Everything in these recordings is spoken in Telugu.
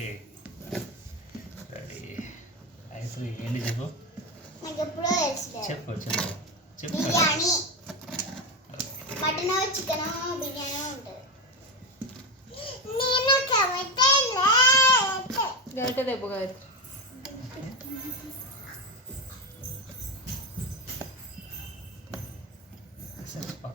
Okay ready. అయితే ఏంటి చెప్పు చెప్పు చెప్పు చెప్పు. బిర్యానీ, మటన్, చికెన్, బిర్యానీ ఉంటుంది. గంట దెబ్బ కాదు.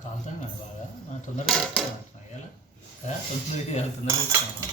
కాలుతాం కదా బాగా, మనం తొందరగా తీసుకున్నాం ఎలా తొందరగా తీసుకున్నాం.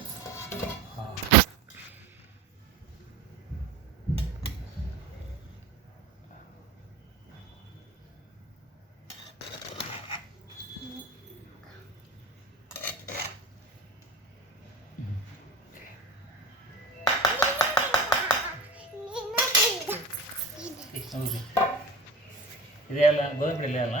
ఇది ఎలా గోధుమ పిండి వేయాలా?